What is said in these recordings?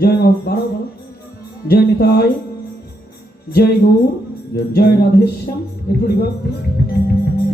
जय बारो जय निताई जय गौर जय राधेश्याम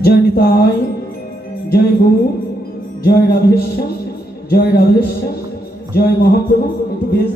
जय निताई जय गौर जय राधेश्याम जय महाप्रभु एक बेस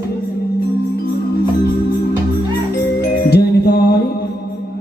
जय निताई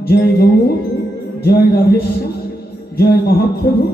जय गौर जय राधेश्याम जय महाप्रभु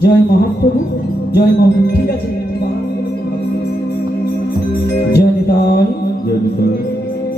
जय महाप्रभु ठीक है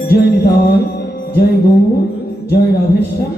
जय निताई जय गौर जय राधेश्याम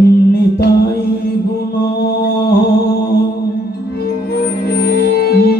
निताई गुण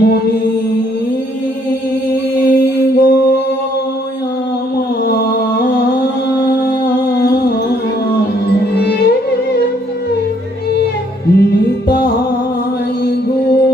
मणि निताई गुण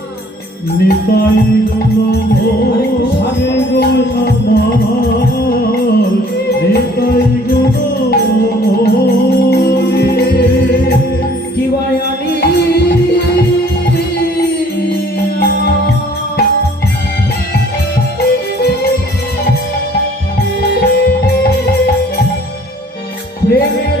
प्रेमेर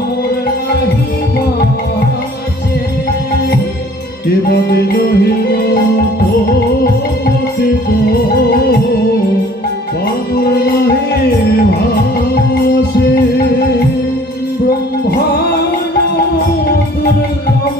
মোর নাহি বাঁচে কে বাদে রহিল তোতে তো পামর নাহি ভাসে ব্রহ্মাণ্ড দুর্লভ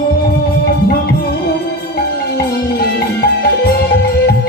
ধন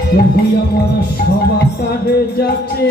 প্রভু আমার সবাকার যাচ্ছে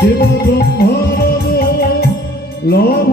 দেব ব্রহ্মানন্দ লভ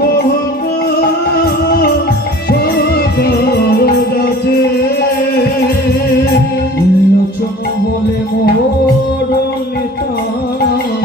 লোচন বলে মোর নেতাই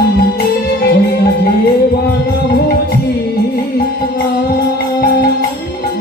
ওই না দেবানা ভোজিলা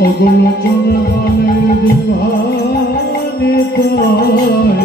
অগলোচন বলে দেবানে তাই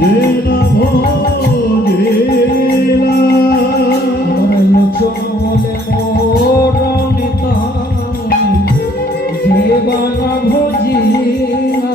যে না ভজিলা লোচন বলে মোর নেতাই দেবানা ভোজিলা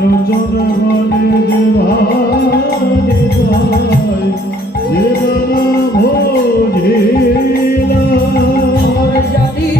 লোচন বলে দেবানে তাই যে না ভজিলা আমার জানি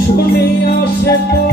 শুনে আসে তো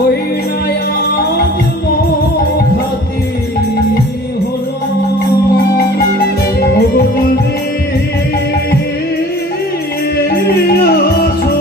ওই নায়াজ মোখাতি হলো অগণে আসো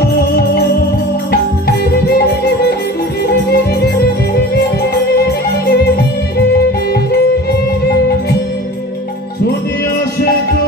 শুনিয়া সে তো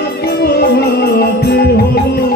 আত্মঘাতে হলো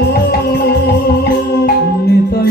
নিতাই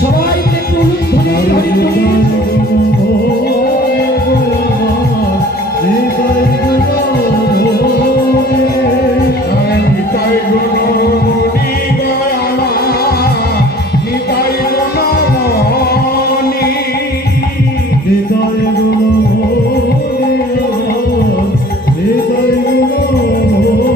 সবাই একটু ধরে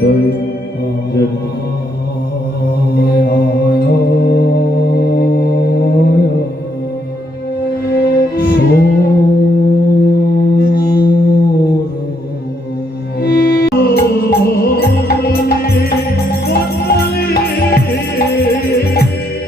জয়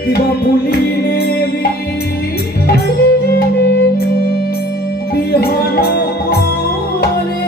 কিবা পুলিনে বিহান করে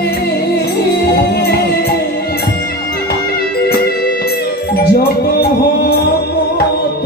যত ভক্ত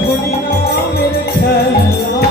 হরি নামের খেলা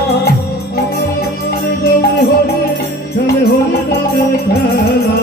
হরি নামের খেলা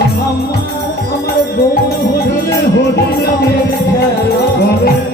আমার গৌর হরি খেলে হরি নামের খেলা আমার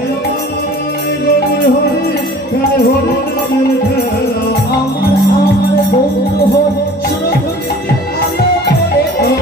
গৌর হরি হরি নামের খেলা আমার গৌর হরি সুরধুনী আলো করে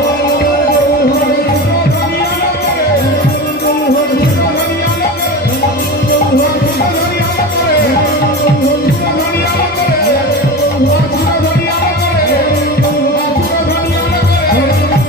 Hare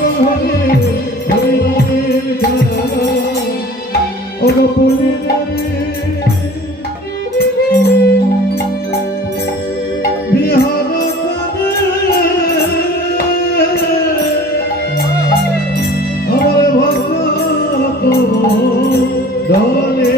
দলে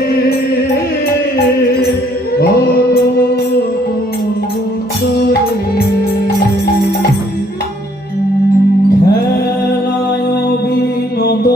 খেলায় বিনোদ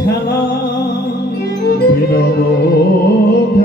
খেলা বিনোদ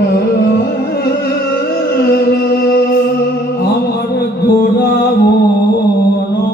আমার গোরা বনমালী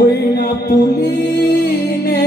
ওই না তুলিনে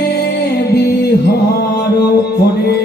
বিহার করে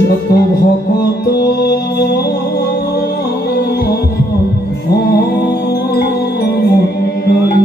যত ভকত মণ্ডলী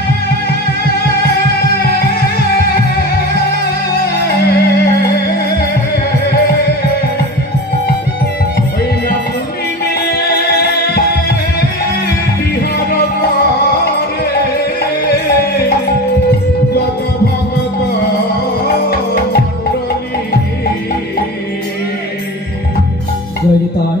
জয় নিতাই,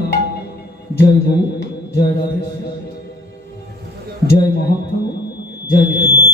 জয় গৌ, জয় রাধেশ্বর, জয় মহাপ্রভু, জয় নিতাই,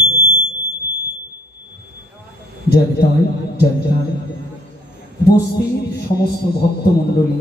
জয় নিতাই, জয় নিতাই। উপস্থিত সমস্ত ভক্তমণ্ডলী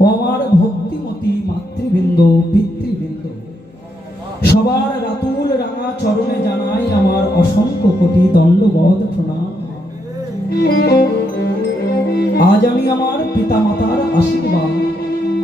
ও আমার ভক্তিমতী মাতৃবৃন্দ, পিতৃবৃন্দ, সবার রাতুল রাঙা চরণে জানাই আমার অসংখ্য কোটি দণ্ডবধ প্রণাম। আজ আমি আমার পিতা মাতার আশীর্বাদ,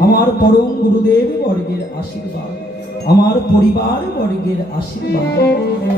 আমার পরম গুরুদেব বর্গের আশীর্বাদ, আমার পরিবার বর্গের আশীর্বাদ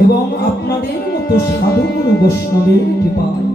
এবং আপনাদের মতো সাধুগুরু বৈষ্ণবের কৃপায়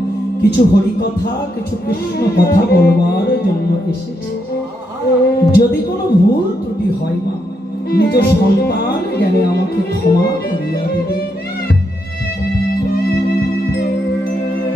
কিছু হরিকথা, কিছু কৃষ্ণ কথা বলবার জন্য এসেছি। যদি কোনো ভুল ত্রুটি হয় মা, নিজ সন্তান জ্ঞানে আমাকে ক্ষমা করিয়া দেবে।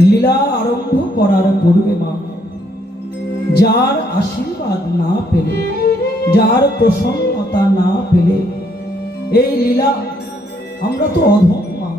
লীলা আরম্ভ করার পূর্বে মা, যার আশীর্বাদ না পেলে, যার প্রসন্নতা না পেলে এই লীলা আমরা তো অধম মা,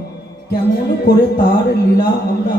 কেমন করে তার লীলা আমরা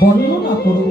বর্ণনা করব?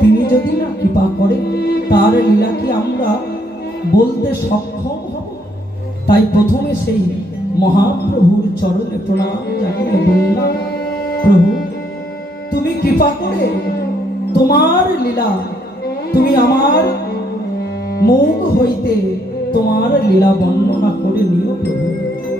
তিনি যদি না কৃপা করে তার লীলা কি আমরা বলতে সক্ষম হব? তাই প্রথমে সেই মহাপ্রভুর চরণে প্রণাম জানিয়ে বললাম, প্রভু তুমি কৃপা করে তোমার লীলা তুমি আমার মুখ হইতে তোমার লীলা বর্ণনা করে নিও প্রভু।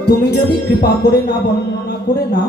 তুমি যদি কৃপা করে না বর্ণনা করে না,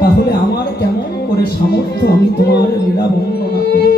তাহলে আমার কেমন করে সামর্থ্য আমি তোমার লীলা বর্ণনা করি?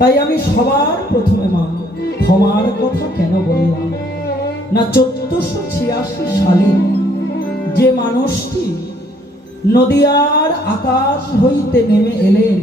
তাই আমি সবার প্রথমে মা ক্ষমার কথা কেন বললাম না, 1486 সালে যে মানুষটি নদিয়ার আকাশ হইতে নেমে এলেন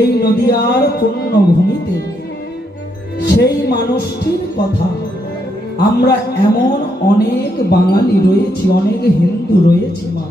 এই নদিয়ার পুণ্যভূমিতে, সেই মানুষটির কথা আমরা এমন অনেক বাঙালি রয়েছি, অনেক হিন্দু রয়েছি মা,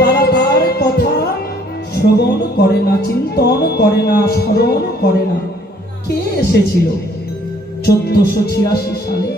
তারা তার কথা শ্রবণ করে না, চিন্তন করে না, স্মরণ করে না। কে এসেছিল 1486 সালে?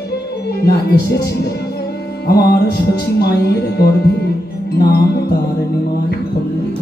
না, এসেছিল আমার সচি মায়ের গর্ভে, নাম তার নিমাই পণ্ডিত,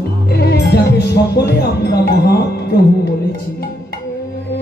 যাকে সকলে আমরা মহাপ্রভু বলেছি।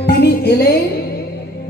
তিনি এলেন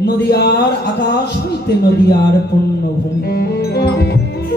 নদিয়ার আকাশ হইতে নদিয়ার পুণ্যভূমি।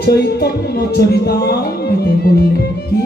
চৈতন্য চরিতামৃতে বললেন কি,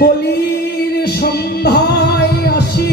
কলির সন্ধ্যায় আসি,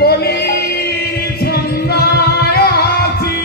কলির সন্ধ্যায় আসি,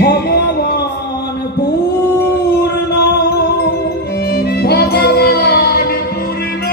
ভগবান পূর্ণ, ভগবান পূর্ণ,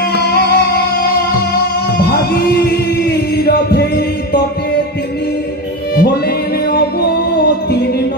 ভাগীরথে তটে তিনি হলেন অবতীর্ণ,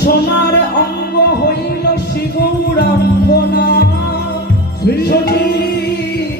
সোনার অঙ্গ হইল শিগৌরাঙ্গনা,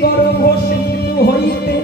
গর্ভ সিন্ধু হইতে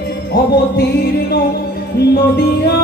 অবতীর্ণ, নদিয়া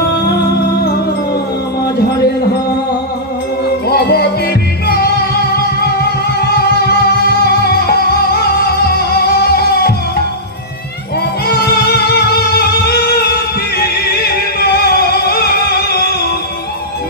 মাঝারে ধার, অবতীর্ণ, অবতীর্ণ,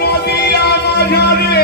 নদিয়া মাঝারে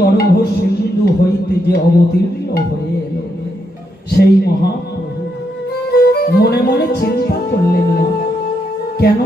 গর্ভ সিন্ধু হইতে যে অবতীর্ণ হয়ে এলো সেই মহাপ্রভু মনে মনে চিন্তা করলেন, মা কেন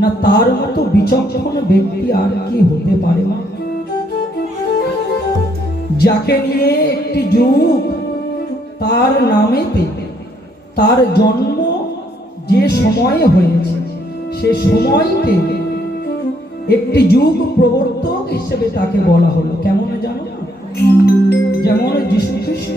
না তার মতো বিচক্ষণ ব্যক্তি আর কি হতে পারে মা? যাকে নিয়ে একটি যুগ তার নামেতে, তার জন্ম যে সময়ে হয়েছে সে সময়কে একটি যুগ প্রবর্তক হিসেবে তাকে বলা হলো। কেমন জানো না? যেমন যীশু খ্রিস্ট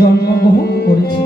জন্মগ্রহণ করেছে,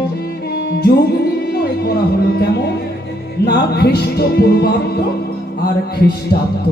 যুগ নির্ণয় করা হলো কেমন না খ্রিস্ট পূর্বাব্দ আর খ্রিস্টাব্দ।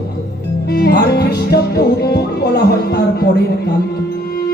আর খ্রিস্টাব্দ উত্তর বলা হয় তার পরের কালকে,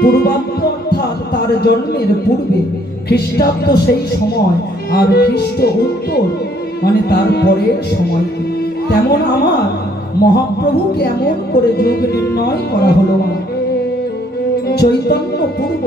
পূর্বাব্দ অর্থাৎ তার জন্মের পূর্বে, খ্রিস্টাব্দ সেই সময়, আর খ্রিস্ট উত্তর মানে তার পরের সময়। তেমন আমার মহাপ্রভুকে এমন করে যুগ নির্ণয় করা হলো না। চৈতন্য পূর্ব,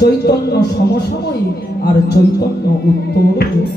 চৈতন্য সমসাময়িক আর চৈতন্য উত্তর যুগ।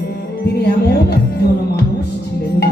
তিনি এমন একজন মানুষ ছিলেন না।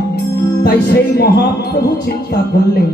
তাই সেই মহাপ্রভু চিন্তা করলেন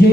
যে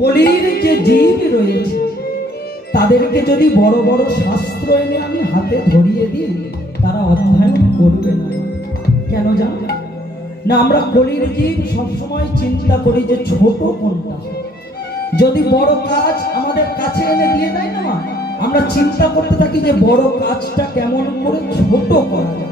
কলির যে জীব রয়েছে তাদেরকে যদি বড় বড় শাস্ত্র এনে আমি হাতে ধরিয়ে দিই তারা অধ্যয়ন করবে না। কেন জানো না? আমরা কলির জীব সবসময় চিন্তা করি যে ছোট কোনটা। যদি বড় কাজ আমাদের কাছে এনে দিয়ে দেয় না মা, আমরা চিন্তা করতে থাকি যে বড় কাজটা কেমন করে ছোট করা যায়।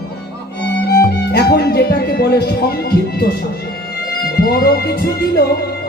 এখন যেটাকে বলে সংক্ষিপ্ত সার, বড় কিছু দিল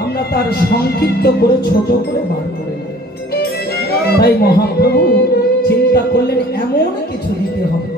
আমরা তার সংক্ষিপ্ত করে ছোট করে বার করে নেব। তাই মহাপ্রভু চিন্তা করলেন এমন কিছু দিতে হবে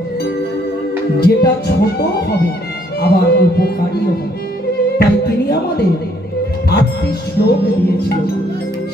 যেটা ছোট হবে আবার উপকারীও হবে। তাই তিনি আমাদের 8টি শ্লোক দিয়েছিলেন।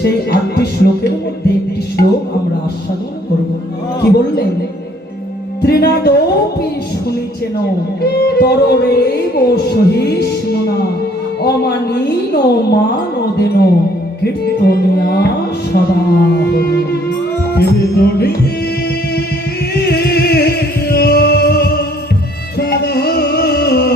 সেই 8টি শ্লোকের মধ্যে একটি শ্লোক আমরা আস্বাদন করব। কি বললেন? ত্রিনাদপি শুনিছেন তররেব সহিষ্ণুনা অমানীন মানদেন কীর্তনিয়া সদা হরি।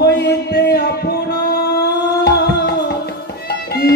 হইতে আপনার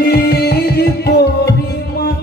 নিজ পরিমাণ,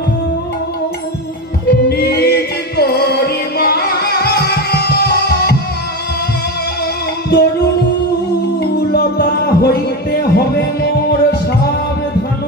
নিজ পরিমাণ তরুলতা হইতে হবে মোর সাবধান।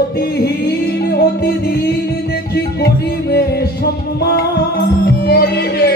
অতিহীন অতিদিন দেখি করিবে সম্মান। করিবে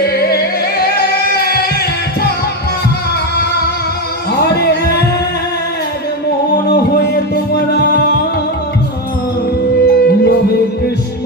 আরে এক মন হয়ে তোমরা লোভে কৃষ্ণ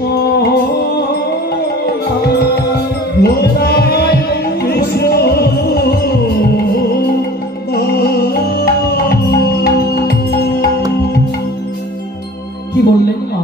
কি বললেন মা?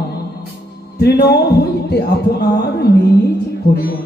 তৃণ হইতে আপনার নিজ করিও।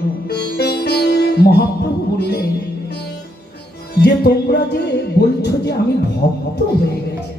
মহাপ্রভু বললেন যে তোমরা যে বলছো যে আমি ভক্ত হয়ে গেছি,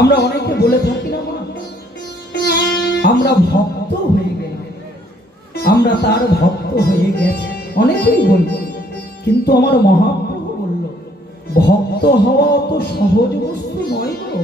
আমরা অনেকে বলে থাকি না মা, আমরা ভক্ত হয়ে গেলাম, আমরা তার ভক্ত হয়ে গেছি, অনেকেই বলি। কিন্তু আমার মহাপ্রভু বলল ভক্ত হওয়া অত সহজ বস্তু নয় তো।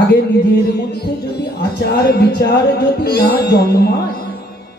আগে নিজের মধ্যে যদি আচার বিচার যদি না জন্মায়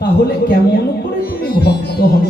তাহলে কেমন করে তুমি ভক্ত হবে?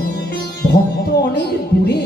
ভক্ত অনেক দূরে।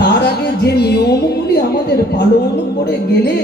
তার আগে যে নিয়মগুলি আমাদের পালন করে গেলে,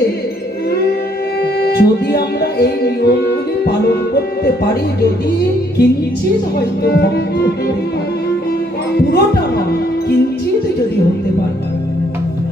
যদি আমরা এই নিয়মগুলি পালন করতে পারি, যদি কিঞ্চিত হয়তো ভক্ত হতে পারি, পুরোটা নয় কিঞ্চিত যদি হতে পারি,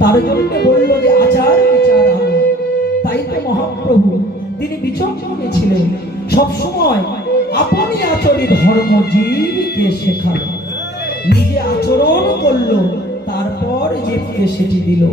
তার জন্য বললো যে আচার বিচার আনো। তাই তো মহাপ্রভু তিনি বিচক্ষণ ছিলেন, সবসময় আপনি আচরি ধর্ম জীবকে শেখালো। নিজে আচরণ করলো, তারপর জীবকে সেটি দিল।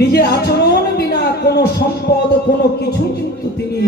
নিজে আচরণ বিনা কোনো সম্পদ কোনো কিছু কিন্তু তিনি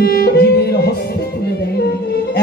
জীবের হস্তে তুলে দেয়নি।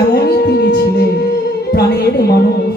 এমনই তিনি ছিলেন প্রাণের মানুষ।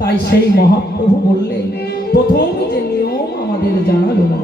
তাই সেই মহাপ্রভু বললেন প্রথম যে নিয়ম আমাদের জানালো না,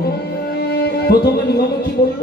প্রথম নিয়ম কি বলল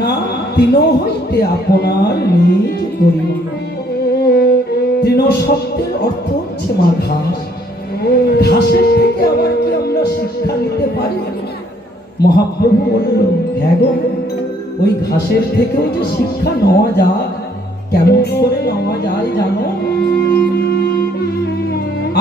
না? তৃণ হইতে আপনার নিজ করিও। তৃণ শব্দের অর্থ হচ্ছে মা ঘাস। ঘাসের থেকে আবার কি আমরা শিক্ষা নিতে পারি? মহাপ্রভু বলল হ্যাঁ গো, ওই ঘাসের থেকেও যে শিক্ষা নেওয়া যায়। কেমন করে নেওয়া যায় জানো?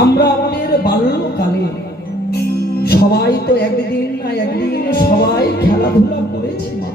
আমরা আমাদের বাল্যকালে সবাই তো একদিন না একদিন সবাই খেলাধুলা করেছি মা।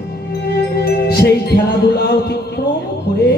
সেই খেলাধুলা অতিক্রম করে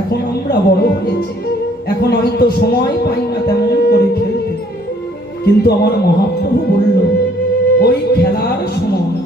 এখন আমরা বড় হয়েছি, এখন হয়তো সময় পাই না তেমন করে খেলতে। কিন্তু আমার মহাপ্রভু বলল, ওই খেলার সময়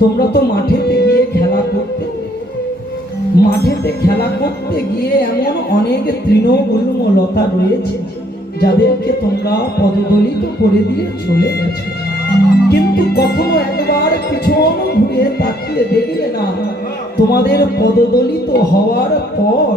তোমরা তো মাঠেতে গিয়ে খেলা করতে, মাঠেতে খেলা করতে গিয়ে এমন অনেক তৃণগুল্ম লতা রয়েছে যাদেরকে তোমরা পদদলিত করে দিয়ে চলে গেছো, কিন্তু কখনো একবার পিছন ঘুরে তাকিয়ে দেখলে না তোমাদের পদদলিত হওয়ার পর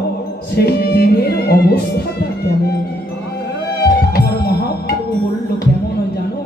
সেই দিনের অবস্থাটা কেমন। আমার মহাপ্রভু বলল, কেমন জানো,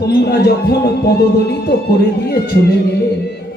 তোমরা যখন পদদলিত করে দিয়ে চলে গেলে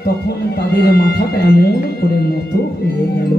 তখন তাদের মাথাটা এমন করে নত হয়ে গেল,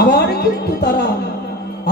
আবার কিন্তু তারা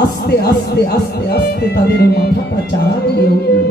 আস্তে আস্তে আস্তে আস্তে তাদের মাথাটা চারা দিয়ে উঠল।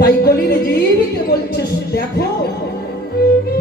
তাই কলির জীবকে বলছে, দেখো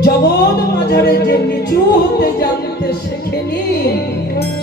জগৎ মাঝারে যে নিচু হতে জানতে শেখেনি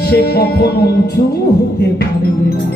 সে কখনো উঁচু হতে পারবে না।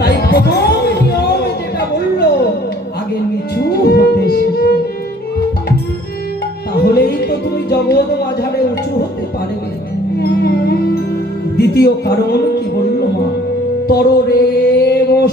তাই প্রথম নিয়ম যেটা বললো, আগে নিচু হতে শেখো, তাহলেই তো তুমি জগৎ মাঝারে উঁচু হতে পারবে। দ্বিতীয় কারণ কি বললো মা, তররে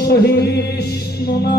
সহিষ্ণুনা,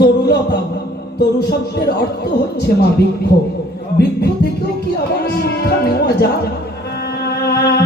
তরুলতা, তরু শব্দের অর্থ হচ্ছে মা বৃক্ষ। বৃক্ষ থেকেও কি আবার শিক্ষা নেওয়া যায়?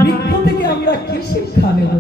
বৃক্ষ থেকে আমরা কি শিক্ষা নেব?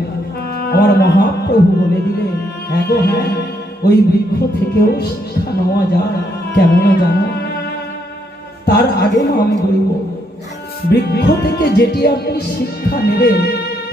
আমার মহাপ্রভু বলে দিলেন, হ্যাঁ গো হ্যাঁ, ওই বৃক্ষ থেকেও শিক্ষা নেওয়া যায়। কেমন জানো? তার আগে আমি বলবো, বৃক্ষ থেকে যেটি আপনি শিক্ষা নেবেন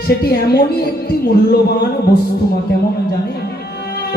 সেটি এমনই একটি মূল্যবান বস্তু মা। কেমন জানে,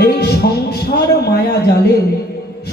এই সংসার মায়া জালে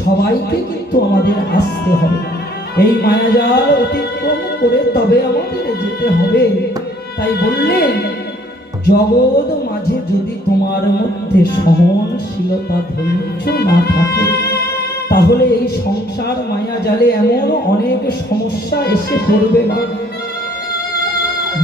সবাইকে কিন্তু আমাদের আসতে হবে। এই মায়াজাল অতিক্রম করে তবে আমাদের যেতে হবে। তাই বললেন, জগৎ মাঝে যদি তোমার মধ্যে সহনশীলতা ধৈর্য না থাকে তাহলে এই সংসার মায়া জালে এমন অনেক সমস্যা এসে পড়বে না,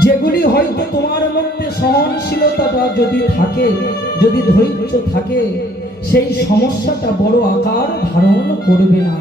যেগুলি হয়তো তোমার মধ্যে সহনশীলতাটা যদি থাকে, যদি ধৈর্য থাকে, সেই সমস্যাটা বড় আকার ধারণ করবে না।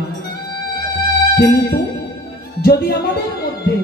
কিন্তু যদি আমাদের মধ্যে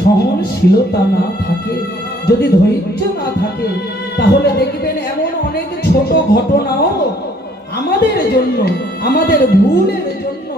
সহনশীলতা না থাকে, যদি ধৈর্য না থাকে, তাহলে দেখবেন এমন অনেক ছোট ঘটনাও আমাদের জন্য, আমাদের ভুলের জন্য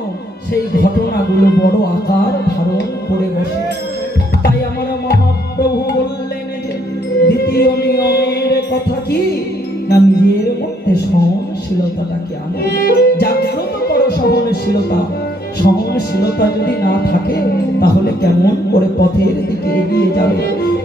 সেই ঘটনাগুলো বড় আকার ধারণ করে বসে। তাই আমার মহাপ্রভু বললেন যে দ্বিতীয় নিয়মের কথা কি না, নিজের মধ্যে সহনশীলতাটাকে আনো, জাগ্রত করো সহনশীলতা। সহনশীলতা যদি না থাকে তাহলে কেমন করে পথের দিকে এগিয়ে যাবে?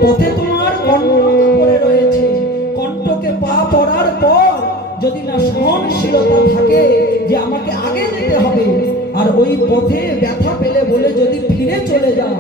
পথে তোমার কণ্টক পড়ে রয়েছে, কণ্টকে পা পড়ার পর যদি না সহনশীলতা থাকে যে আমাকে আগে যেতে হবে, আর ওই পথে ব্যথা পেলে বলে যদি ফিরে চলে যাও,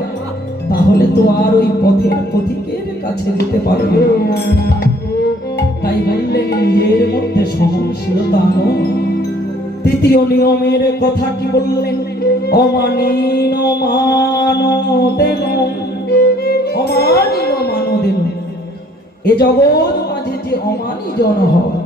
তাহলে তো আর ওই পথের পথিকের কাছে যেতে পারবে না। তাই বললেন, নিজের মধ্যে সহনশীলতা আনো। তৃতীয় নিয়মের কথা কি বললেন, অমানিন মানদেন, অমানিন মানদেন। এ জগৎ মাঝে যে অমানি জন হয়,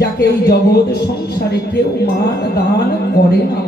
যাকে এই জগৎ সংসারে কেউ মান দান করে না,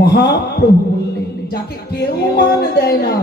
মহাপ্রভু বললেন, যাকে কেউ মান দেয় না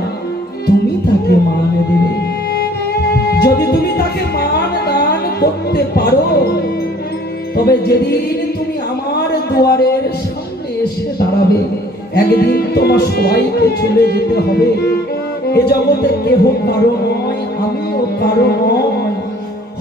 তুমি তাকে মান দেবে। যদি তুমি তাকে মান দান করতে পারো, তবে যেদিন তুমি আমার দুয়ারের সামনে এসে দাঁড়াবে, একদিন তোমার সবাইকে চলে যেতে হবে। এ জগতে কেহ কারো নয়, আমিও কারো নয়,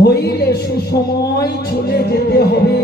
হইলে সুসময় চলে যেতে হবে।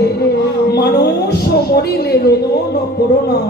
মানুষ মরিলে রোদন করো না,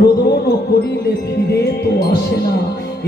রোদন করিলে ফিরে তো আসে না।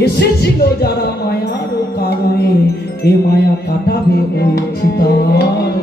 এসেছিল যারা মায়ার কারণে, এ মায়া কাটাবে ওই চিতার।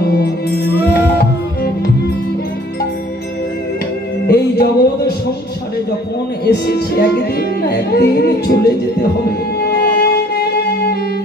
এই জগৎ সংসারে যখন এসেছি, একদিন না একদিন চলে যেতে হবে।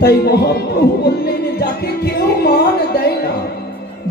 তাই মহাপ্রভু বললেন, যাকে কেউ মান দেয় না,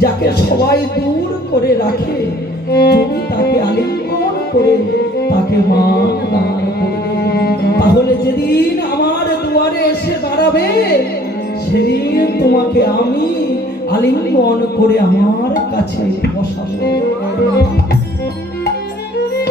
যাকে সবাই দূর করে রাখে, তুমি তাকে আলিঙ্গন করে তাকে মান দান করবে। তাহলে যেদিন আমার দুয়ারে এসে দাঁড়াবে, সেদিন তো তোমাকে আমি আলিঙ্গন করে আমার কাছে বসাবো।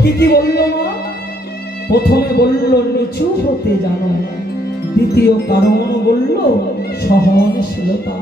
কি কি বললো মা? প্রথমে বলল নিচু হতে জানো, দ্বিতীয় কারণ বলল সহনশীলতা,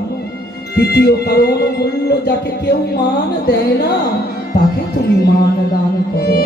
তৃতীয় কারণ বলল যাকে কেউ মান দেয় না তাকে তুমি মান দান করো,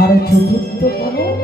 আর চতুর্থ কারণ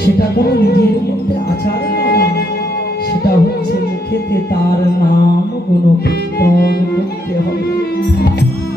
সেটা কোনো নিজের মধ্যে আচার নয়, সেটা হচ্ছে মুখেতে তার নাম গুণ কীর্তন করতে হবে।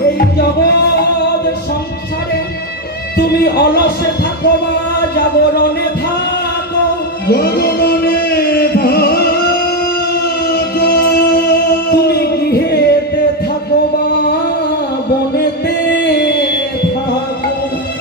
এই জগৎ সংসারে তুমি অলসে থাকো বা জাগরণে থাকো, জগমনে থাকো, তুমি গৃহেতে থাকো বা বনেতে থাকো,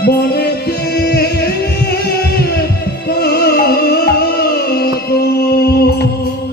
বনেতে থাকো।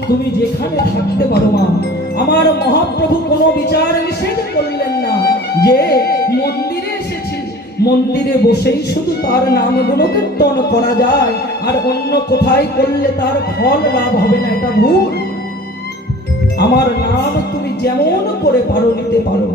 তুমি যেখানে থাকতে পারো মা। আমার মহাপ্রভু কোনো বিচার নিষেধ করলেন না যে মন্দিরে এসেছি, মন্দিরে বসেই শুধু তার নাম গুণকীর্তন করা যায় আর অন্য কোথায় করলে তার ফল লাভ হবে না, এটা ভুল। আমার নাম তুমি যেমন করে পারো নিতে পারো,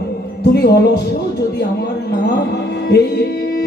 তুমি অলসেও যদি আমার নাম এই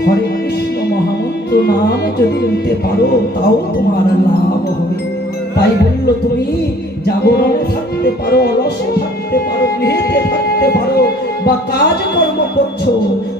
হরে কৃষ্ণ মহামন্ত্র নাম যদি নিতে পারো তাও তোমার লাভ হবে। তাই বললো তুমি জাগরণে থাকতে পারো, অলসে থাকতে পারো, গৃহেতে থাকতে পারো বা কাজ কর্ম করছো,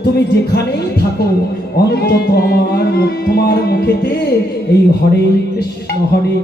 তুমি যেখানেই থাকো অন্তত তোমার মুখেতে এই হরে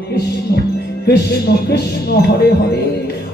কৃষ্ণ কৃষ্ণ কৃষ্ণ হরে হরে,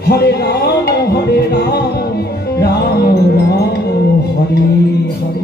হরে রাম রাম রাম হরে হরে।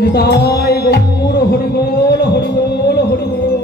নিতাই গৌর হরি বল হরি বল হরি বল।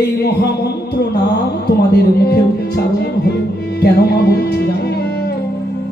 এই মহামন্ত্র নাম তোমাদের মুখে উচ্চারণ হলো কেন মা বলছি জানো?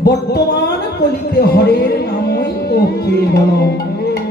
বর্তমান কলিতে হরের নামই ও কেবলম,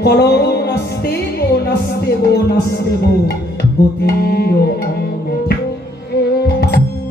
কলৌ নাস্তে গো নাস্তে গো নাস্তে গো গতির অন্যথা।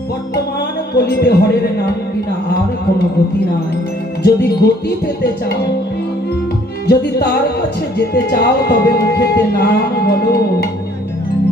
বর্তমান কলিতে হরের নাম বিনা আর কোনো গতি নাই। যদি গতি পেতে চাও, যদি তার কাছে যেতে চাও তবে মুখেতে নাম বলো।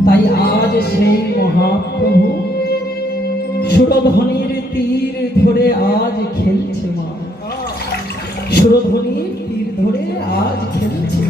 তাই আজ সেই মহাপ্রভু সুরধ্বনির তীর ধরে আজ খেলছে মা, সুরধ্বনির তীর ধরে আজ খেলছে।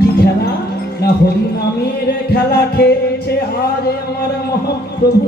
কি খেলা না? হরি নামের খেলা খেলছে আজ আমার মহাপ্রভু।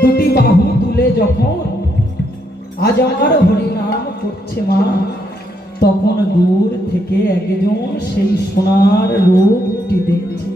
দুটি বাহু তুলে যখন আজ আমার হরি নাম করছে মা, তখন দূর থেকে একজন সেই সোনার রূপটি দেখছে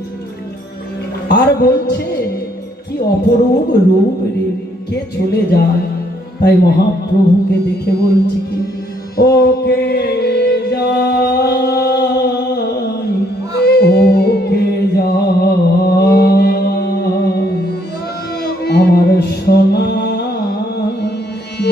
আর বলছে কি অপরূপ রূপ রে, কে চলে যায়। তাই মহাপ্রভুকে দেখে বলছি কি ওকে যাই, ওকে যাই আমার সোনা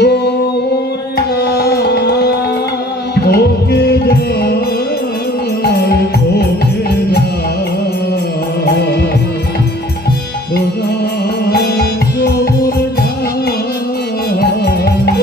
গৌরা। ওকে যায়, ওকে যায়, সোনার গৌর যায়।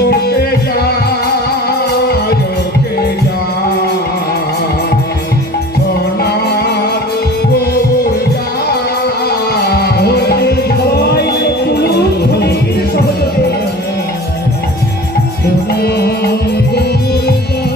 ওকে যায়, ওকে যায়, সোনার গৌর যায়। ওকে সবাই তুলুন ধ্বনির সহযোগে। সোনার গৌর যায়।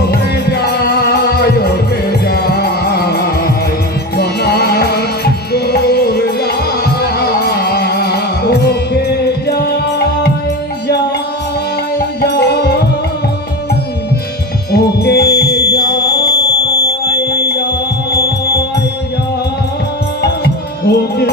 ওকে যায়, ওকে যায়, সোনার গৌর যায়। ওকে যাই যাই যাই, ওকে যাই যাই যাই, ওকে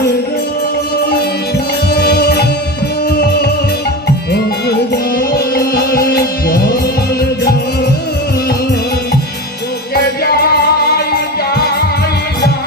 ওকে যায়, যায়, যায়,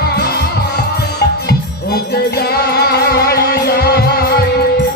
ওকে যায়, যায়,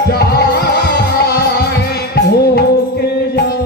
যায়। ওকে যাই,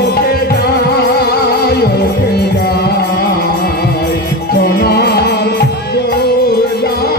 ওকে যায়, ওকে যায়, সোনার গৌর যায়।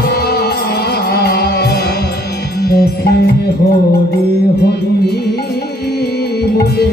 হরি হরি বলে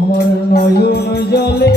আমার নয়ন জলে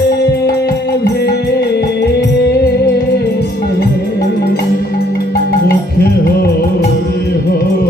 ভেসে মুখে হরি হরি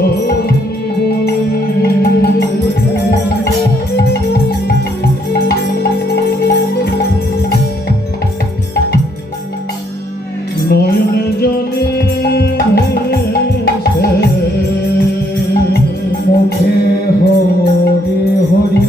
বলে নয়ন জলে ভেসে মুখে হরি হরি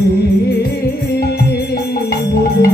বলে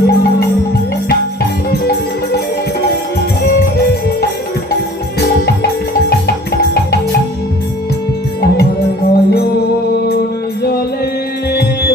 আমার নয়ন জলে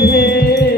ভেসে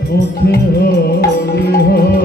মুখে হরি হরি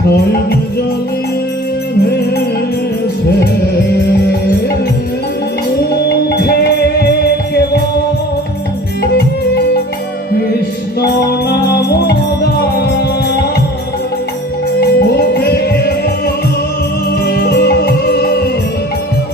বলে নয়ন জলে ভেসে মুখে কেবল কৃষ্ণ নাম মুখে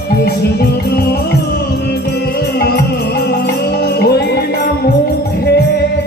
কৃষ্ণ নাম ওই না মুখে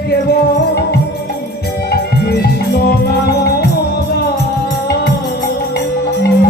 কেবল কৃষ্ণ নাম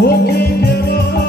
ওকে কেবল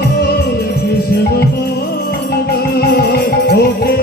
কৃষ্ণ নাম ওকে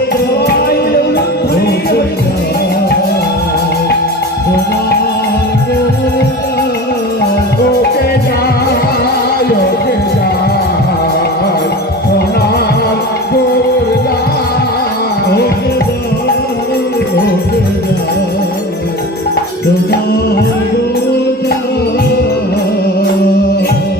ওকে যায় ওকে যায় সোনার গৌর যায়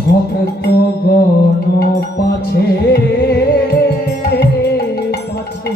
ভক্ত গণ পাছে পাছে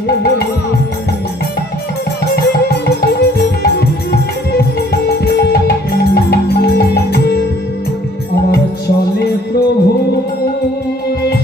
আমার চলে প্রভু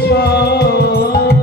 সাথে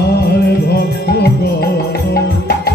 আর ভক্তগণ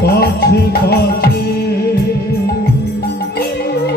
পাছে পাছে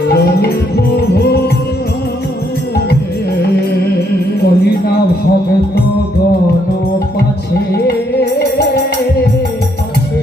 চলে প্রভু করি না ভক্ত গণ পাছে পাছে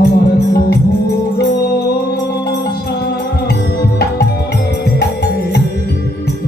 আমার প্রভুর সাথে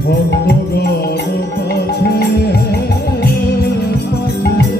ভক্তগণ পাছে পাছে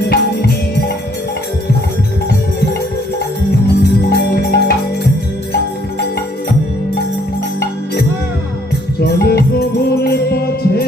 চলে প্রভুর পাছে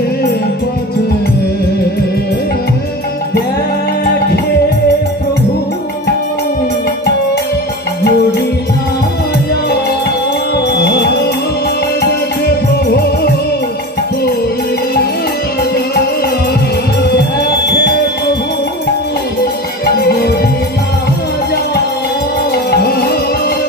পাছে দেখে প্রভু যদি না দেখে প্রভু দেখে প্রভু যদি না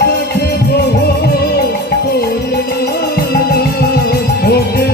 দেখে প্রভু ওকে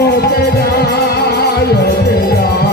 ওকে যায় ওকে যায়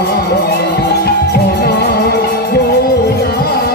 সোনার গৌর যায়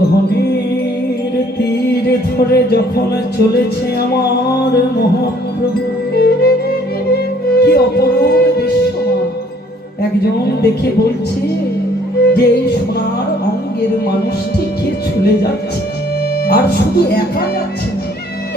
সুরধ্বনির তীর ধরে যখন চলেছে আমার মহাপ্রভু কি অপরূপ দৃশ্যমান একজন দেখে বলছে যে এই সোনার অঙ্গের মানুষটি কে চলে যাচ্ছে আর শুধু একা যাচ্ছে না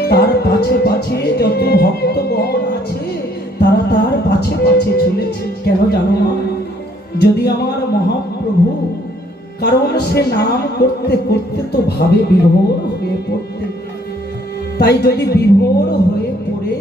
তার পাছে পাছে যত ভক্তগণ আছে তারা তার পাছে পাছে চলেছে কেন জানো না যদি আমার মহাপ্রভু কারণ সে নাম করতে করতে তো ভাবে বিভোর হয়ে পড়তে তাই যদি বিভোর হয়ে পড়ে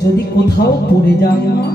যদি কোথাও পড়ে যায় না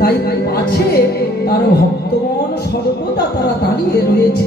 তাই পাছে তার ভক্তগণ সর্বদা তারা দাঁড়িয়ে রয়েছে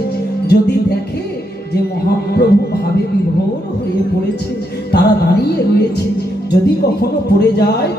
যদি দেখে যে মহা মহাপ্রভু ভাবে বিভোর হয়ে পড়েছে, তারা দাঁড়িয়ে রয়েছে, যদি কখনো পড়ে যায়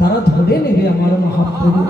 তারা ধরে নেবে আমার মহাপ্রভু।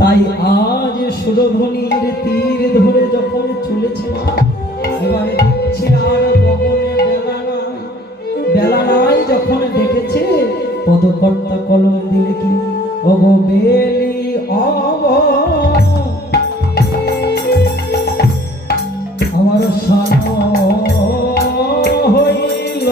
তাই আজ সুরধ্বনির তীর ধরে যখন চলেছে মা, এবারে দেখছে আর গগনে বেলা নাই, যখন দেখেছে পদকর্তা কলম দিলে কি অগো বেলি অব আমার সান হইল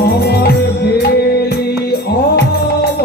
আমার বেলি অব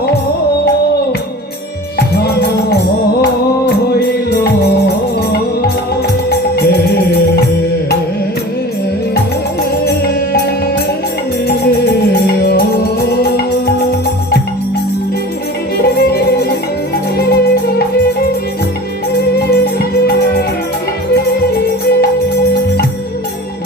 সান হইল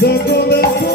দেখো দেখো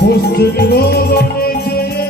পশ্চিম গগনে চেয়ে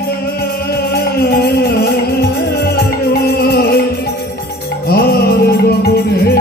আর গগনে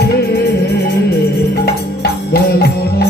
বেলানা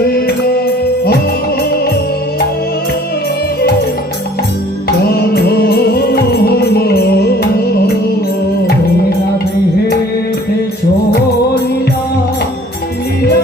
দিলা কাল হলো লীলা বিহেতে চলিলা লীলা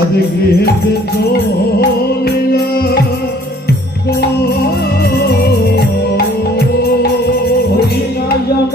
আদি গৃহেতে চলিলা হইলা জন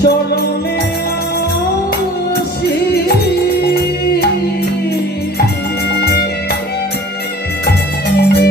চরণে আসি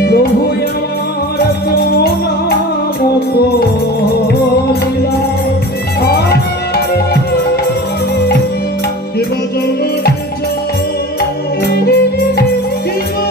প্রভু আমার প্রণাম করিলা কিবা জগতে কিবা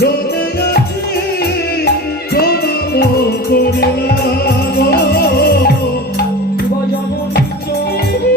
জগতে আছি প্রণাম করিলা ভজনী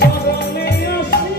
চরণে আসি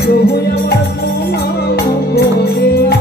প্রভু আমার প্রণাম করিলা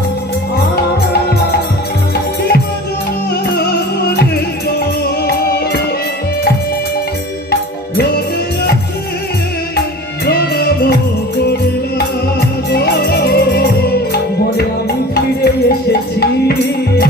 বলে আমি ফিরে এসেছি,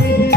আমি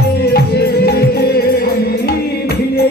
ফিরে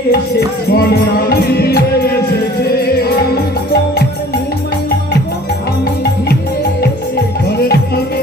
এসেছি, আমি তোমার নিমাই মাগো, আমি ফিরে এসেছি, আমি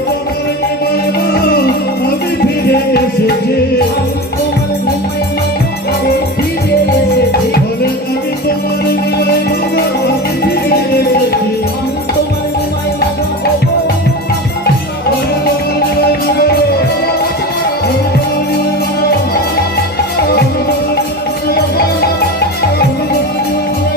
তোমার নিমাই মাগো, আমি ফিরে এসেছি, আমি তোমার নিমাই মাগো, আমি ফিরে এসেছি, আমি তোমার নিমাই মাগো,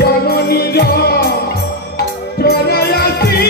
জননী প্রণয়াতি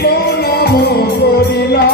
প্রণাম করিলা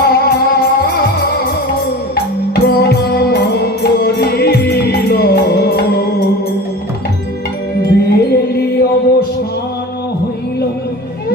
প্রণাম করিল বেলি অবসান হইল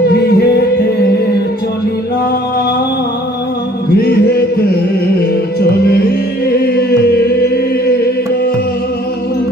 গৃহেতে চলিলা গৃহেতে চলে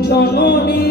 জননী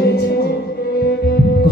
করেছে মা।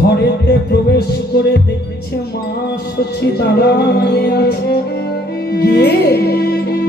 ঘরেতে প্রবেশ করে দেখছে মা সচি দাঁড়ায় আছে। গিয়ে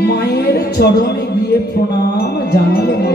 মায়ের চরণে গিয়ে প্রণাম জানালো মা।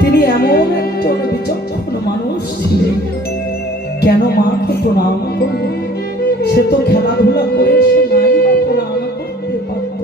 তিনি এমন একজন বিচক্ষণ মানুষ ছিলেন, কেন মাকে প্রণাম করল? সে তো খেলাধুলা করে সে নাই বা প্রণাম করতে পারত,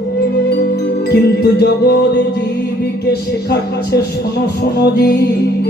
কিন্তু জগৎ জীবকে শেখাচ্ছে, শোনো শোনো জীব,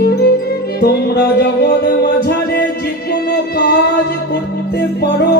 তোমরা জগৎ মাঝারে যে কোনো কাজ করতে পারো,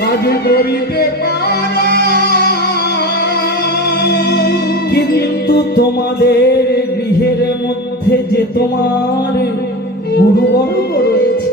কাজ করিতে পারো, কিন্তু তোমাদের গৃহের মধ্যে যে তোমার গুরুবর্গ রয়েছে,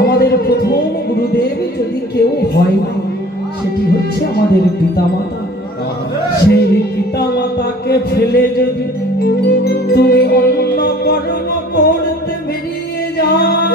আমাদের প্রথম গুরুদেব যদি কেউ হয় না, সেটি হচ্ছে আমাদের পিতামাতা। সেই পিতামাতাকে ফেলে যদি তুমি অন্য কর্ম করতে বেরিয়ে যাও,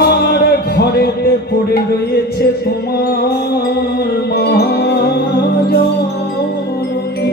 আর ঘরেতে পড়ে রয়েছে তোমার মা জননী,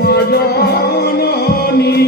মা জননী।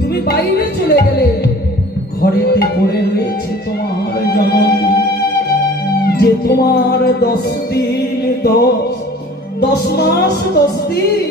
তুমি বাইরে চলে গেলে, ঘরেতে পড়ে রয়েছে তোমার জননী, যে তোমার 10 দিন 10 মাস 10 দিন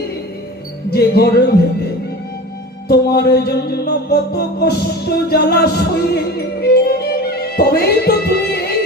যে গর্ভেতে তোমার জন্য কত কষ্ট জ্বালা সয়ে, তবেই তো তুমি এই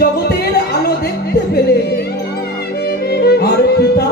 জগতের আলো দেখতে পেলে। আর পিতা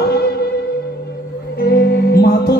মা তো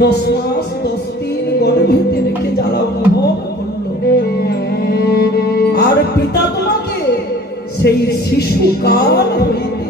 10 মাস 10 দিন গর্ভেতে রেখে জ্বালা অনুভব করলো, আর পিতা তোমাকে সেই শিশুকাল হইতে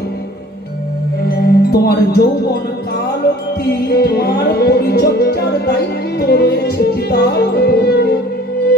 তোমার যৌবন কাল অবধি তোমার পরিচর্যার দায়িত্ব রয়েছে পিতার উপর।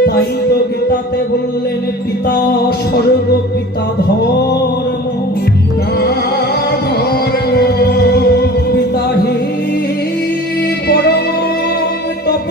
তাই তো গীতাতে বললেন, পিতা স্বর্গ পিতা ধর্ম, পিতা হি পরম তপ,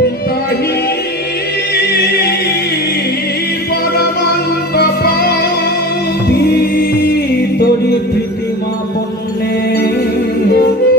পিতাহি পরমন্ত পিতরি প্রীতিমা পণ্যে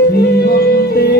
শ্রীমন্তে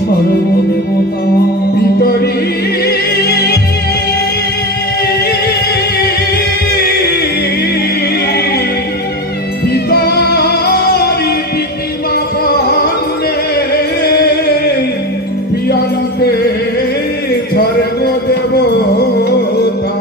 সর্বদেবতা। পিতরি পিতারি পিতিমা পহন্নে পিয়ন্তে স্বর্গ দেবতা।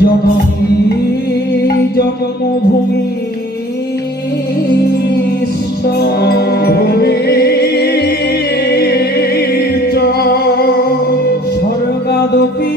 জননী জন্মভূমি স্বর্গাদপি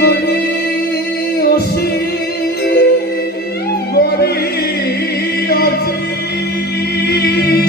হরিয়সি,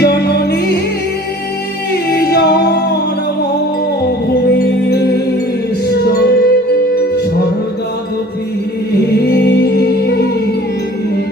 জননী জন্মভূমি স্বর্গাদপি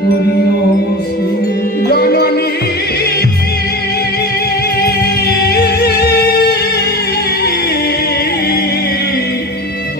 হরিয়সি। জননী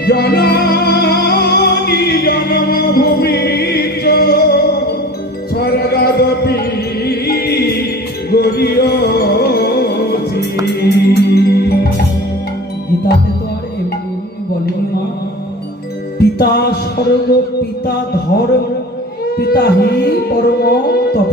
জননী জন্মভূমি স্বর্গাদপি গরিয়সি। গীতাতে তো আর এমনি এমনি বলেনি মা, পিতা স্বর্গ পিতা ধর্ম পিতা হি পরম তপ।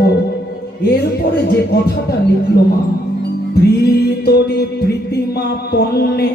এরপরে যে কথাটা লিখলো মা, প্রীতরি প্রীতিমা পণ্যে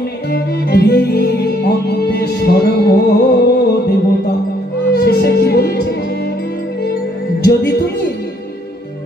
অন্তে সর্ব দেবতা, শেষে কি বলছে? যদি তুমি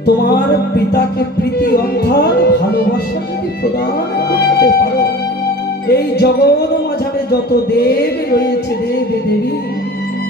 তোমার পিতাকে প্রীতি অর্থাৎ ভালোবাসা যদি প্রদান করতে পারো, এই জগৎ মাঝারে যত দেব রয়েছে দেব দেবী,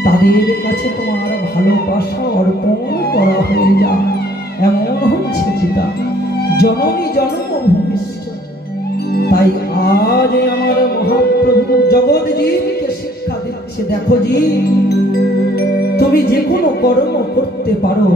তাদের কাছে তোমার ভালোবাসা অর্পণ করা হয়ে যায়। এমন হচ্ছে পিতা জননী জন্মভূমিষ্ঠ। তাই আজ আমার মহাপ্রভু জগৎ জীবকে শিক্ষা দিচ্ছে, দেখো জীব, তুমি যে কোনো কর্ম করতে পারো,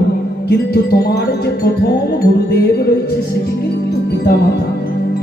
কিন্তু তোমার যে প্রথম গুরুদেব রয়েছে সেটি কিন্তু পিতামাতা।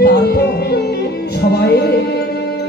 তারপর সবাই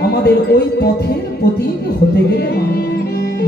আমাদের ওই পথের প্রতীক হতে গেলে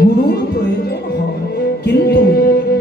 গুরুর প্রয়োজন হয়, কিন্তু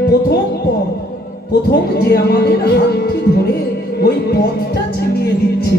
প্রথম প্রথম যে আমাদের হাতটি ধরে ওই পথটা ছিনিয়ে দিচ্ছে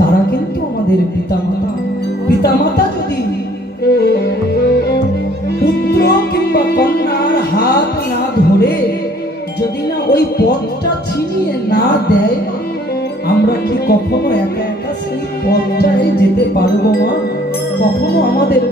তারা কিন্তু আমাদের পিতামাতা। পিতামাতা যদি পুত্র কিংবা কন্যার হাত না ধরে যদি না ওই পথটা ছিনিয়ে না দেয়, আমরা কি কখনো একা একা সেই পথটায় যেতে পারবো মা? কখনো আমাদের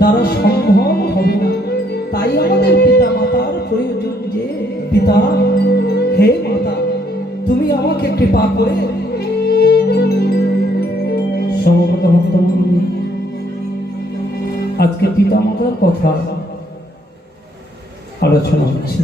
দ্বারা সম্ভব হবে না। তাই আমাদের পিতা মাতার প্রয়োজন যে পিতা, হে মাতা, তুমি আমাকে কৃপা করে। সমবেত ভক্তমণ্ডলী, আজকে পিতা মাতার কথা আলোচনা হচ্ছে।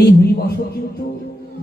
এই হরিবাসর কিন্তু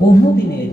বহুদিনের,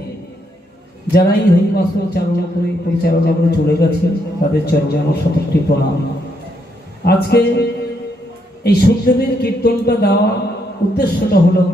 যারা এই হরিবাসর পরিচালনা করে চলে গেছে তাদের চরণে আমার শতকটি প্রণাম। আজকে এই সুখদেবের কীর্তনটা দেওয়া উদ্দেশ্যটা হলো,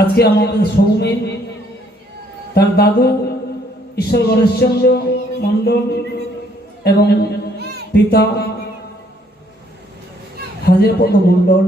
আজকে আমাদের সৌমে তার দাদু ঈশ্বর গণেশচন্দ্র মণ্ডল এবং পিতা হাজারপদ মণ্ডল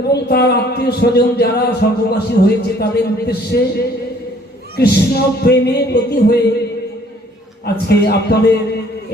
এবং তার আত্মীয় স্বজন যারা স্বর্গবাসী হয়েছে তাদের উদ্দেশ্যে কৃষ্ণ প্রেমে প্রতি হয়ে আজকে আপনাদের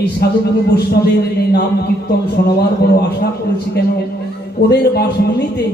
এই সাধুগুরু বৈষ্ণবের এই নাম কীর্তন শোনাবার বড় আশা করেছি। কেন ওদের বাসভূমিতে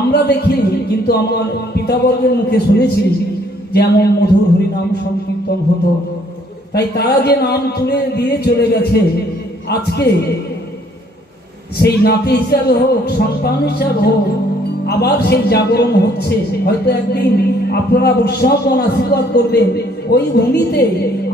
আমরা দেখিনি, কিন্তু আমার পিতাবর্গের মুখে শুনেছি যে এমন মধুর হরিনাম সংকীর্তন হতো। তাই তারা যে নাম তুলে দিয়ে চলে গেছে, আজকে সেই নাতি হিসাবে হোক, সন্তান হিসাবে হোক, আবার সেই জাগরণ হচ্ছে। হয়তো একদিন আপনারা বৈষ্ণবগণ আশীর্বাদ করবেন, ওই ভূমিতে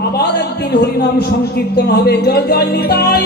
আবার একদিন হরিনাম সংকীর্তন হবে। জয় জয় নিতাই।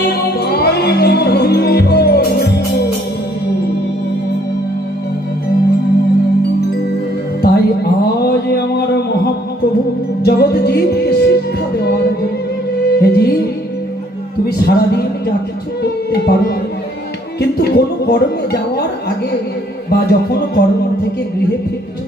তাই আজ আমার মহাপ্রভু জগৎ জীবকে শিক্ষা দেওয়ার জন্য, হে জীব, তুমি সারাদিন যা কিছু করতে পারো, কিন্তু কোনো কর্মে যাওয়ার আগে বা যখন কর্ম থেকে গৃহে ফিরছ,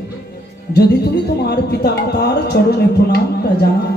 যদি তুমি তোমার পিতা মাতার চরণে প্রণামটা জানাও,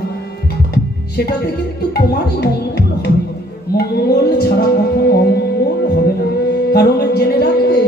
সেটাতে কিন্তু তোমারই মঙ্গল হবে। মঙ্গল ছাড়া কখনো অমঙ্গল হবে না। কারণ জেনে রাখবে,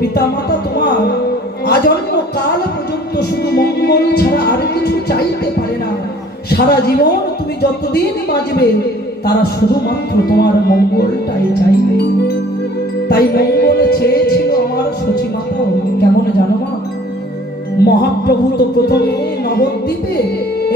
পিতা মাতা তোমার আজন্ম কাল পর্যন্ত শুধু মঙ্গল ছাড়া আর কিছু চাইতে পারে না। সারা জীবন তুমি যতদিন বাঁচবে তারা শুধুমাত্র তোমার মঙ্গলটাই চাইবে। তাই মঙ্গল চেয়েছিল আমার সচী মাতাও। কেমন জানো মা? মহাপ্রভু তো প্রথমে নবদ্বীপে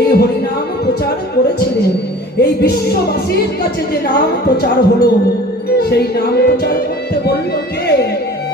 এই হরিনাম প্রচার করেছিলেন। এই বিশ্ববাসীর কাছে যে নাম প্রচার হলো, সেই নাম প্রচার করতে বলল কে?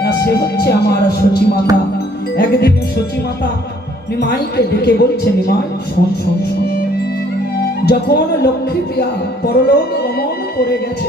না, সে হচ্ছে আমার সচী মাতা। একদিন সচী মাতা নিমাইকে ডেকে বলছে, নিমাই শোন শোন শোন, যখন লক্ষ্মী প্রিয়া পরলোক গমন করে গেছে,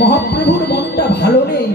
মহাপ্রভুর মনটা ভালো নেই।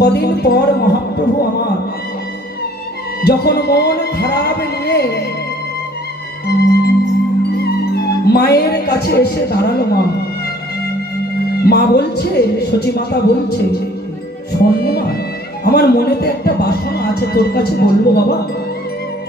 কদিন পর মহাপ্রভু আমার যখন মন খারাপ নিয়ে মায়ের কাছে এসে দাঁড়ালো, মা বলছে, সচী মাতা বলছে, শোন মা, আমার মনেতে একটা বাসনা আছে, তোর কাছে বলবো বাবা।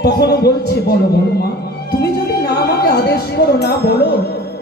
তখনও বলছে, বলো বলো মা, তুমি যদি না আমাকে আদেশ করো, না বলো,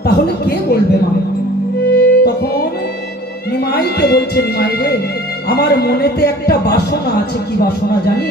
তাহলে কে বলবে মা? তখন নিমাইকে বলছে, নিমাই রে, আমার মনেতে একটা বাসনা আছে। কি বাসনা জানি?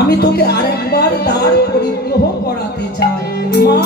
আমি তোকে আরেকবার দ্বার পরিগ্রহ করাতে চাই। মা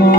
মা,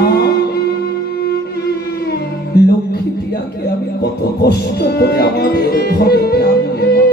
লক্ষ্মী প্রিয়াকে আমি কত কষ্ট করে আমাদের ঘরে আনলে মা,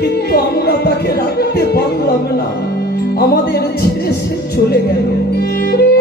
কিন্তু আমরা তাকে রাখতে পারলাম না। আমাদের ছেড়ে সে চলে গেল।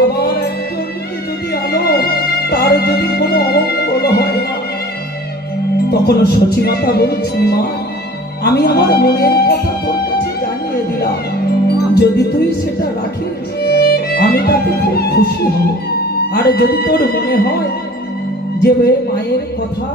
আবার একজনকে যদি আনো, তার যদি কোনো অমঙ্গল হয় না। তখন সচী মাতা বলছি, মা, আমি আমার মনের কথা তোর কাছে জানিয়ে দিলাম, যদি তুই সেটা রাখিস আমি তাতে খুব খুশি হব। আর যদি তোর মনে হয় যে মায়ের কথা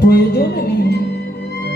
প্রয়োজন নেই,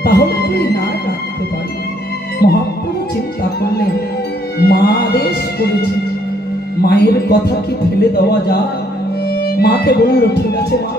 তাহলে তুই না রাখতে পারি। মহাপ্রভু চিন্তা করলেন, মা আদেশ করেছে, মায়ের কথা কি ফেলে দেওয়া যায়? মাকে বলল, ঠিক আছে মা,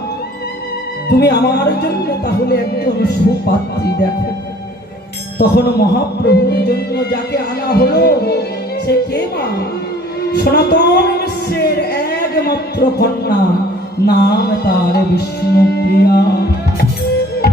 তুমি আমার জন্য তাহলে একজন সুপাত্রী দেখো। তখন মহাপ্রভুর জন্য যাকে আনা হলো, সে কে মা? সনাতন বিশ্বের একমাত্র কন্যা, নাম তার বিষ্ণুপ্রিয়া।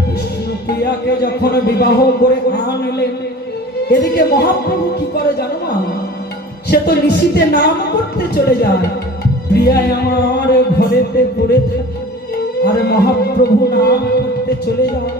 বিষ্ণুপ্রিয়াকে যখন বিবাহ করে আনলেন, এদিকে মহাপ্রভু কি করে জানো মা? সে তো নিশিতে নাম করতে চলে যায়, প্রিয়ায় আমার ঘরেতে পড়ে থাকে, আর মহাপ্রভু নাম করতে চলে যায়।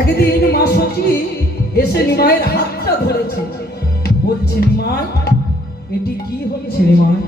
একদিন মা সচি এসে নিমাইয়ের হাতটা ধরেছে, বলছে নিমাই এটি কি হচ্ছে নিমাই?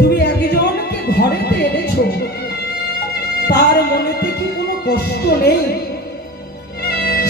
তুমি একজনকে ঘরেতে এনেছো, তার মনেতে কি কোনো কষ্ট নেই?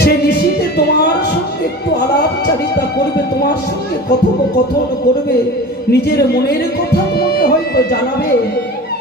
সে নিশিতে তোমার সঙ্গে একটু আলাপচারিতা করবে, তোমার সঙ্গে কথোপকথন করবে, নিজের মনের কথা তোমাকে হয়তো জানাবে।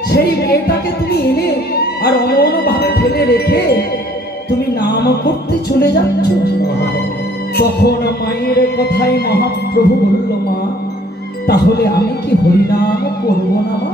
সেই মেয়েটাকে তুমি এনে আর অমন ভাবে ফেলে রেখে তুমি নাম করতে চলে যাচ্ছ। তখন মায়ের কথায় মহাপ্রভু বলল, মা তাহলে আমি কি হরিনাম করব না মা?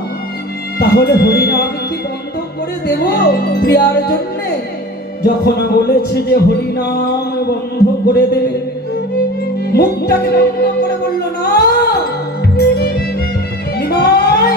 তাহলে হরিনাম কি বন্ধ করে দেব প্রিয়ার জন্যে? যখন বলেছে যে হরিনাম বন্ধ করে দেবে, মুখটাকে বন্ধ করে বলল, না নিমাই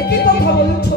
একই কথা বলছো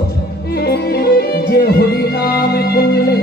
যে হরিনাম করলে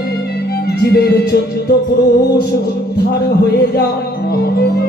জীবের 14 পুরুষ উদ্ধার হয়ে যায়।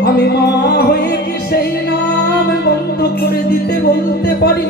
আমি মা হয়ে কি সেই নাম বন্ধ করে দিতে বলতে পারি?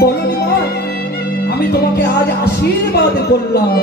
বলো নিমাই, আমি তোমাকে আজ আশীর্বাদ করলাম,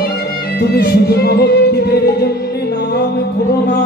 তুমি শুধু নবদ্বীপের জন্য নাম করো না,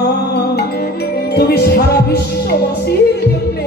তুমি সারা বিশ্ববাসীর জন্য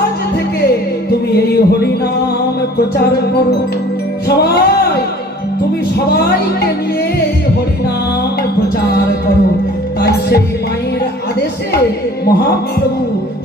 আজ থেকে তুমি এই হরিনাম প্রচার করো। সবাই তুমি সবাইকে নিয়ে এই হরিনাম প্রচার করো। তাই সেই মায়ের আদেশে মহাপ্রভু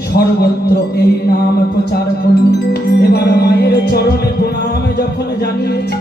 সর্বত্র এই নাম প্রচার করল। এবার মায়ের চরণে প্রণাম যখন জানিয়েছে,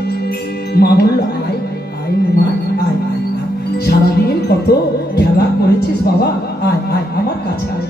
মা বলল, আয় আয় মা, আয় আয় আয়, সারাদিন কত খেলা করেছিস বাবা, আয় আয় আমার কাছে আয়।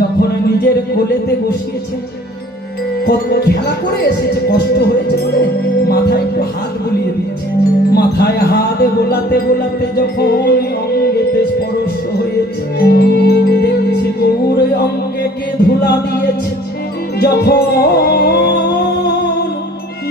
যখন নিজের কোলেতে বসিয়েছে, কত খেলা করে এসেছে, কষ্ট হয়েছে বলে মাথায় একটু হাত বুলিয়ে দিচ্ছে। মাথায় হাত বোলাতে বোলাতে যখন অঙ্গেতে স্পর্শ হয়েছে, দেখছি গৌর অঙ্গেকে ধুলা দিয়েছে। যখন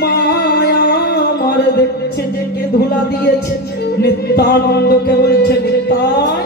মায়া আমার দেখছে যে কে ধুলা দিয়েছে, নিত্যানন্দকে বলছে, নিতাই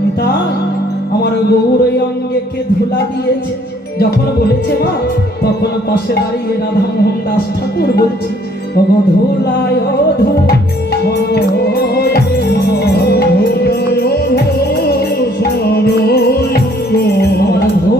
নিতাই আমার গৌর অঙ্গে কে ধুলা দিয়েছে। যখন বলেছে মা, তখন পাশে দাঁড়িয়ে রাধা মোহন দাস ঠাকুর বলছে, ও ধুলায় ও ধু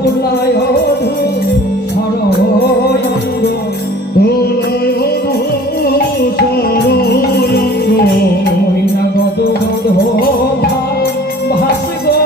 ধুলায় ও ধু সরয়ঙ্গ, মহিনা গদ গদ ভাস গো,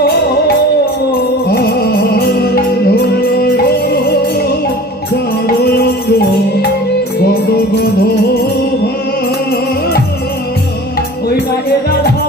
ওই রাগে রাধা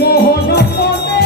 মোহন মনে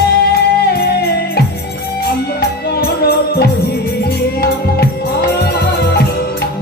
আমরা কর তহিয়া।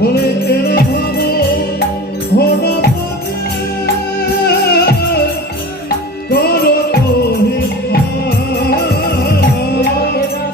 বলে এরা ভাবো হরা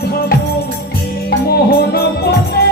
করো মোহন পদে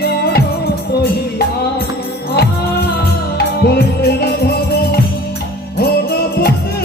কর তহিয়া। বলে এরা ভাবো হরা করো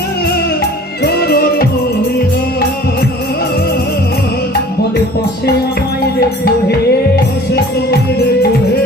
বলে পাশে আমায় রেখো হে, সে তোমায় রেখো হে,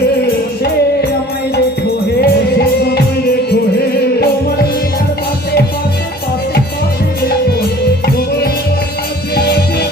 সে আমায় রেখো হে, সে তোমায় রেখো হে, তোমার লীলার পাশে পাশে পাশে পাশে রেখো হে, তোমার কাছে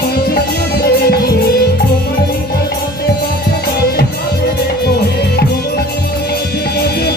পাশে পাশে রেখো হে, তোমার লীলার পাশে পাশে পাশে পাশে রেখো হে, তোমার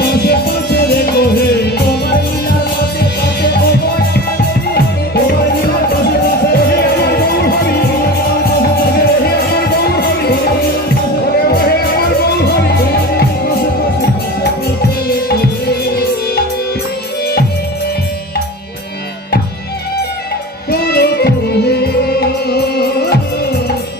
কাছে পাশে রেখো হে, তোমার লীলার পাশে পাশে ও ময় তোমার লীলার পাশে পাশে হে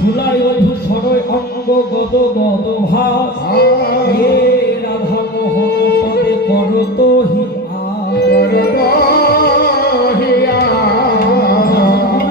ধুলায় অধু সরয় অঙ্গ গদ গদ ভাস, হে রাধা মোহন পদে করত হি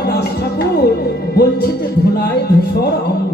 দাস ঠাকুর বলছে যে ধুলায় ধূসর অঙ্গ,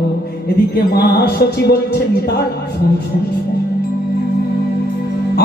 এদিকে মা সচি বলছে, নিতাই শুন শুন শুন,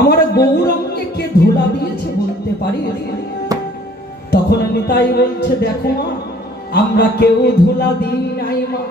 আমার গৌরঙ্গে কে ধুলা দিয়েছে বলতে পারি? তখন আমি তাই বলছে, দেখো মা, আমরা কেউ ধুলা দিই নাই মা।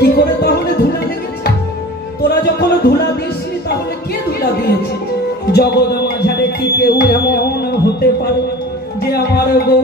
কি করে তাহলে ধুলা লেগেছে? তোরা যখন ধুলা দিসনি তাহলে কে ধুলা দিয়েছে? জগৎ মাঝারে কি কেউ এমন হতে পারে যে আমার গৌ